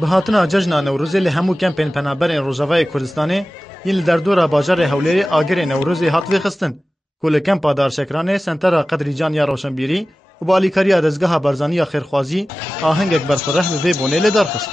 بهاتنا ججنا نوروزی لی همو کمپین پنابرین روجاوای کردستانی این لدردورا باجار هولیری آگر نوروزی هات ویخستن کل کمپا دارشکرانه سنتر قدری جان یا روشنبیری و با علیکاریا دزگاه برزانی خیرخوازی آهنگک برفرح به بونه لدرخست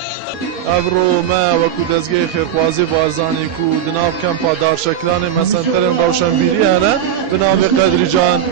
ابرو ما وکو دزگاه خیرخوازی برزانی کو دناف کمپا دارشکرانه ما سنتر روشنبیری هنه بناف قدری جان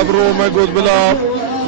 ابرو ما گود بلا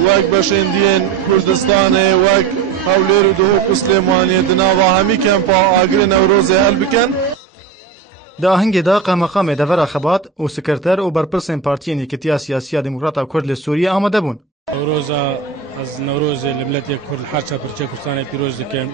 وک بشندین کردستانه وک هولیر و دهو سلیمانی دناوا همی کمپا آگر نوروزی هل بکن دا آهنگ دا قمقام دور خبات و سکرتر و برپرسین پارتی نیکتیا سیاسی دموکراتا کرد لسوریه آمده بون. نوروزا از نوروز لملتی کرد حرچا پرچه کردستان پیروز دکن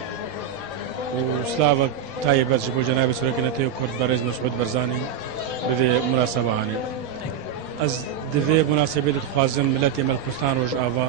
و سلاوک تایبت جبو جناب سوری کنتی و کرد برز مسعود برزانی بده مناسبه هانی. از دوی مناسبه دخوازم ملتی ملکستان روش آوا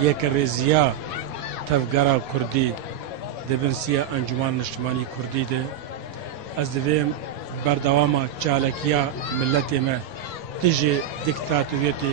یک رزیا تفگرا کردی دبنسیه انجمان نشتمانی کردی ده از دویم بردوام چالکیا ملتی ما تجي ديكتاتوريتي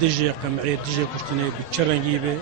تجي قمعي تجي كشتني بتشرنجي به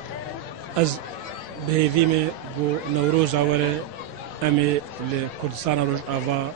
از بهذيمه بو نوروز اوله امي لكردستان روج افا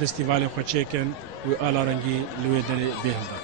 فستيفال خوچيكن و الارنجي لويدري بهندا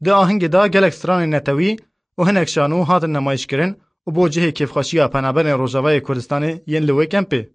ده آهنگ دا گلک ستران نتوی و هنک شانو هات نمایش کرن و بو جهه کیفخوشیا پنابرین روجاوای کردستان ین لوی کمپی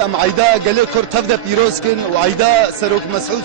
ام عيدا قال كرد تبدا بيروسكن وعيدا سروك مسعود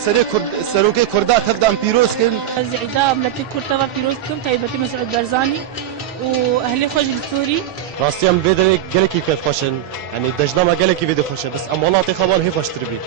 سروكي كردا تبدا بيروسكن عيدا ملتي كرد تبدا بيروسكن تايبتي مسعود برزاني واهلي خوش السوري راستيام بدري قال كيف خوشن يعني دجنا ما قال كيف بدي خوشن بس اماناتي خبر هي خوش تربي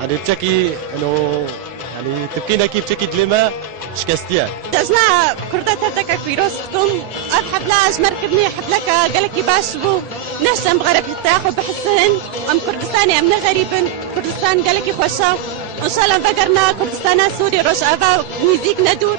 يعني بتشكي انه يعني تبكينا كيف تشكي دلما شكستيا دجنا كردا تبدا بيروسكم حفلاش مركبني حفلك قال كي باش بو نحسن بغرب تاخذ بحسن ام كردستاني ام غريب كردستان قال لك خوشا ان شاء الله فكرنا كردستان سوري روش افا ميزيك ندور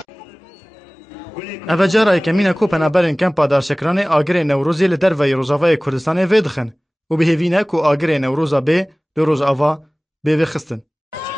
افجارای کمینه کو پنابرین کمپا دارشکرانه آگر نوروزی لدروی روجاوای کردستان ویدخن و بهوینه کو آگر نوروزا به لروج آوا به وخستن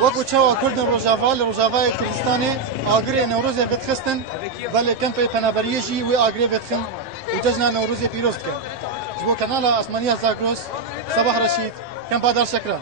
وەکو چاوە کوردن ڕۆژاوا لە ڕۆژاوای کوردستانی ئاگرێ نەورۆزێ بتخستن بەڵێ کەمپی پەنابەریەژی وێ ئاگرێ بتخن و جەژنا نەورۆزێ پیرۆز بکەن ji bo kanala Asmaniya Zagros Sabah Reşit Kempa Darşekran